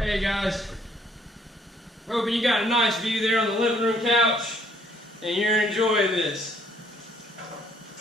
Hey guys, hoping you got a nice view there on the living room couch and you're enjoying this.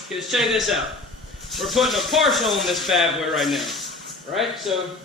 Because check this out. We're putting a partial on this bad boy right now. Right? So,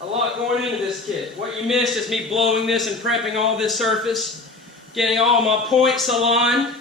a lot going into this kit. What you missed is me blowing this and prepping all this surface, getting all my points aligned,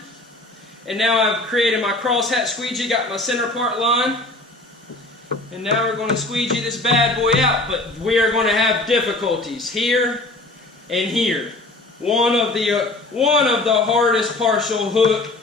and now I've created my crosshatch squeegee, got my center part line. And now we're going to squeegee this bad boy out, but we are going to have difficulties here and here. One of the hardest partial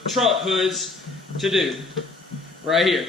truck hoods to do, right here.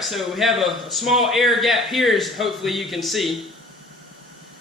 So we have a small air gap here, as hopefully you can see.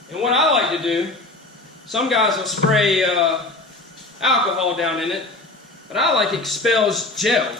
And what I like to do, some guys will spray alcohol down in it, but I like Xpel's gel.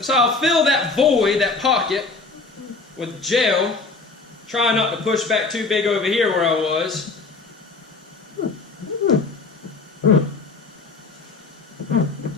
So I'll fill that void, that pocket, with gel, try not to push back too big over here where I was.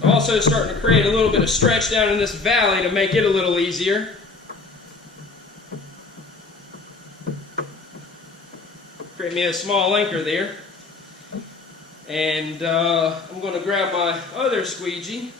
Also starting to create a little bit of stretch down in this valley to make it a little easier. Create me a small anchor there. And I'm going to grab my other squeegee.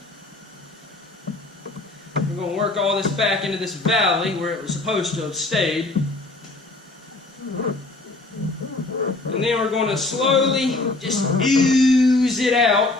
We're going to work all this back into this valley where it was supposed to have stayed. And then we're going to slowly just ooze it out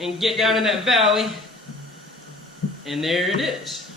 and get down in that valley, and there it is.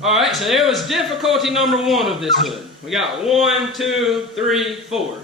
Alright, so there was difficulty number 1 of this hood. We got 1, 2, 3, 4.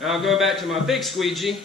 Now I'll go back to my big squeegee.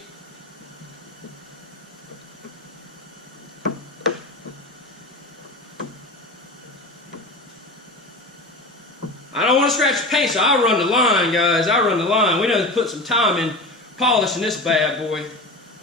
I don't want to scratch the paint, so I run the line, guys. I run the line. We know to put some time in polishing this bad boy.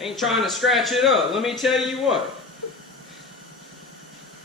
Ain't trying to scratch it up. Let me tell you what.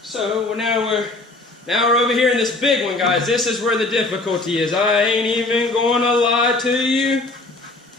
So now we're over here in this big one, guys. This is where the difficulty is. I ain't even going to lie to you.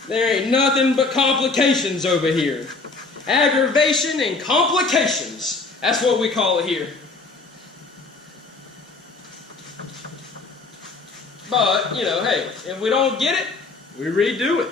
There ain't nothing but complications over here. Aggravation and complications. That's what we call it here. But, you know, hey, if we don't get it, we redo it.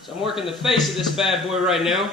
So I'm working the face of this bad boy right now,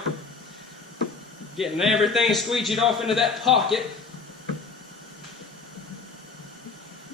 getting everything squeegeed off into that pocket.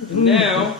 And now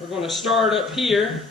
we're going to start up here.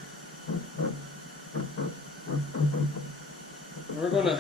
And we're going to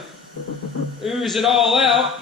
ooze it all out.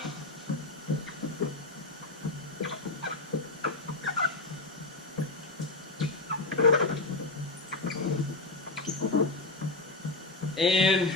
And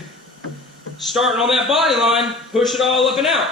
starting on that body line, push it all up and out.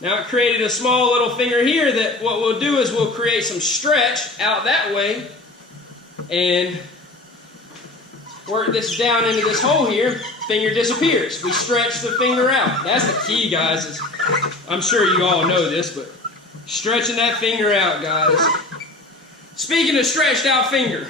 Now it created a small little finger here that what we'll do is we'll create some stretch out that way and work this down into this hole here. Finger disappears. We stretch the finger out. That's the key, guys. I'm sure you all know this, but stretching that finger out, guys. Speaking of stretched out finger,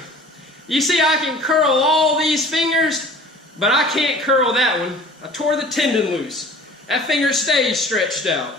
you see I can curl all these fingers, but I can't curl that one. I tore the tendon loose. That finger stays stretched out.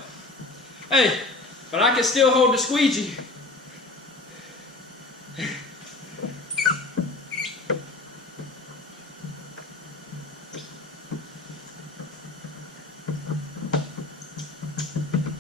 Hey, but I can still hold the squeegee.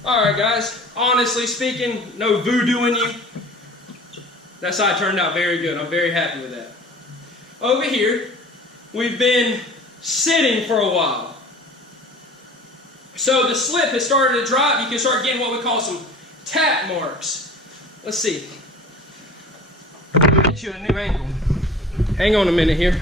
Alright guys, honestly speaking, no voodoo in you. That side turned out very good. I'm very happy with that. over here, we've been sitting for a while. So the slip has started to drop. You can start getting what we call some tap marks. Let's see. Get you a new angle. Hang on a minute here.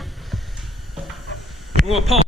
I'm going to pause.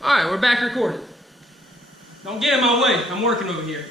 Alright, we're back recording. Don't get in my way. I'm working over here.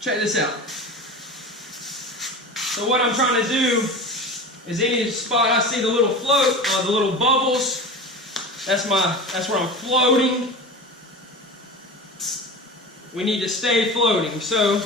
Check this out. So what I'm trying to do is any spot I see the little float, the little bubbles, that's where I'm floating. We need to stay floating. So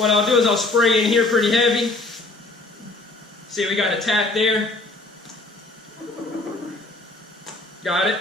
what I'll do is I'll spray in here pretty heavy. See, we got a tap there. Got it.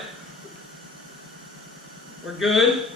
We're good.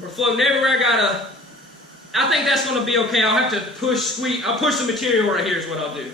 We're floating everywhere. I think that's going to be okay. I'll have to squeeze. I'll push the material right here is what I'll do.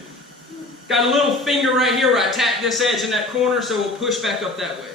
Got a little finger right here where I tap this edge in that corner, so we'll push back up that way.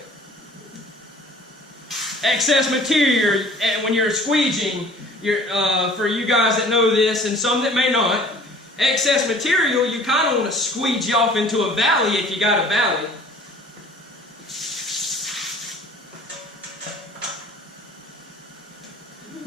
Excess material, when you're squeegeeing, for you guys that know this and some that may not, excess material, you kind of want to squeegee off into a valley if you got a valley.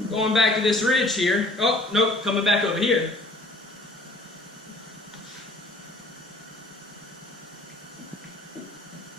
Going back to this ridge here. Oh, nope, coming back over here.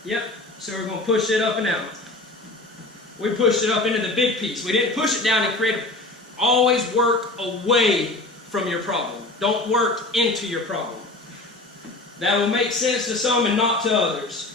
Yep, so we're going to push it up and out. We pushed it up into the big piece. We didn't push it down and create always work away from your problem. Don't work into your problem. That will make sense to some and not to others.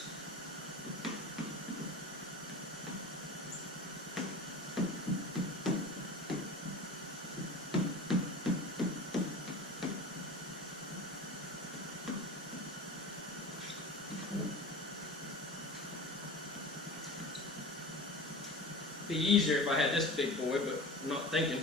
Be easier if I had this big boy, but I'm not thinking.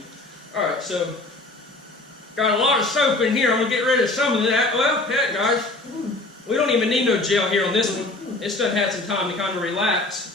Alright, so got a lot of soap in here. I'm going to get rid of some of that. Well, heck, guys, we don't even need no gel here on this one. This done had some time to kind of relax.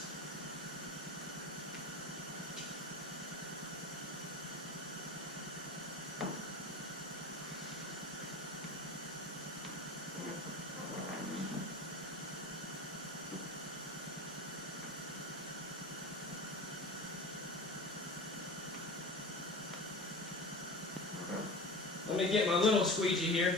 Let me get my little squeegee here.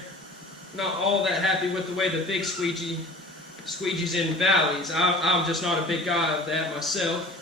Not all that happy with the way the big squeegees in valleys. I'm just not a big guy of that myself.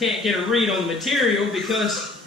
Can't get a read on the material because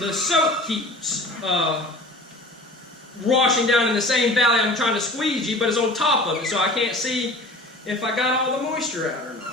the soap keeps washing down in the same valley I'm trying to squeegee, but it's on top of it, so I can't see if I got all the moisture out or not.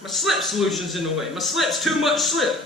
My slip solution's in the way. My slip's too much slip.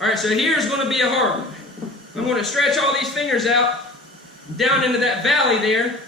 Alright, so here's going to be a hard one. I'm going to stretch all these fingers out down into that valley there.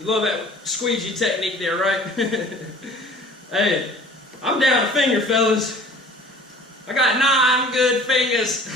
You love that squeegee technique there, right? Hey, I'm down a finger, fellas. I got 9 good fingers.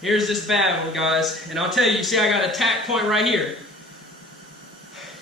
Here's this bad one, guys. And I'll tell you, see I got a tack point right here.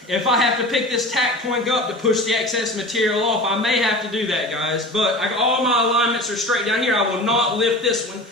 If I have to pick this tack point up to push the excess material off, I may have to do that, guys. But all my alignments are straight down here. I will not lift this one.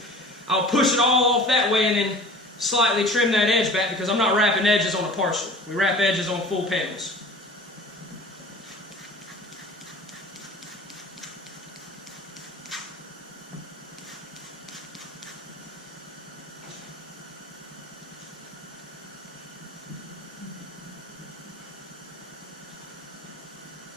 I'll push it all off that way and then slightly trim that edge back because I'm not wrapping edges on a partial. We wrap edges on full panels.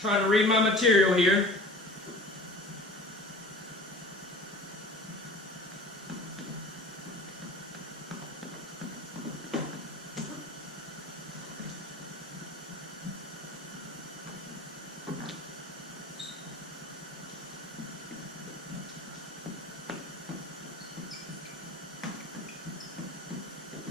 Trying to read my material here.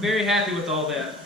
very happy with all that.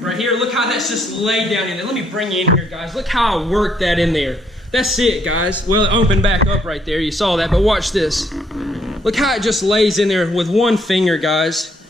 Right here, look how that's just laid down in there. Let me bring you in here, guys. Look how I worked that in there. That's it, guys. Well, it opened back up right there. You saw that, but watch this. Look how it just lays in there with one finger, guys.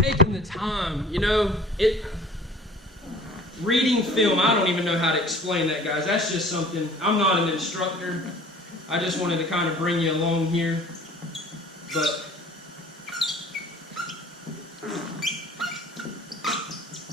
Taking the time, you know, reading film, I don't even know how to explain that, guys. That's just something, I'm not an instructor. I just wanted to kind of bring you along here. But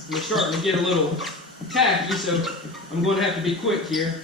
we're starting to get a little tacky, so I'm going to have to be quick here.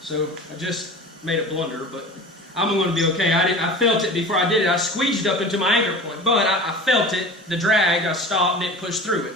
So I just made a blunder, but I'm going to be okay. I felt it before I did it. I squeezed up into my anchor point, but I felt it, the drag. I stopped and it pushed through it.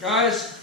Guys,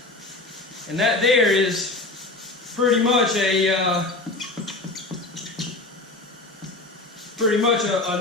and that there is pretty much a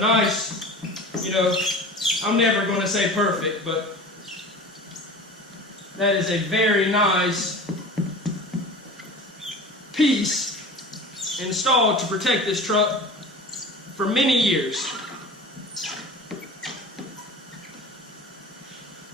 nice, you know, I'm never going to say perfect, but that is a very nice piece installed to protect this truck for many years.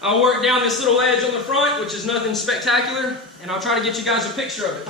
I'll work down this little edge on the front, which is nothing spectacular, and I'll try to get you guys a picture of it.